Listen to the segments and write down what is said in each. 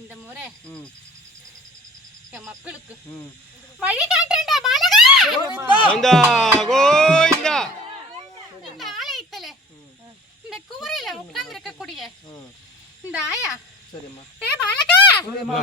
இந்த முறை என் மக்களுக்கு வழி காட்டுறேன்டா பாலகா. கோவிந்தா கோவிந்தா. இந்த ஆலயத்துல இந்த கூரையில உட்கார்ந்து இருக்கக்கூடிய இந்த ஆயா சரிம்மா. டேய் பாலகா சொல்லுமா.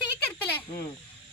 சீக்கிரத்துல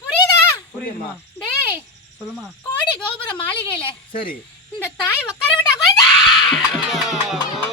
புரியுதா? புரியுமா. டேய் சொல்லுமா. கோடி கோபுர மாளிகையில சரி இந்த தாய் உட்கார விட்டா கோவிந்தா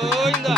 கோவிந்தா.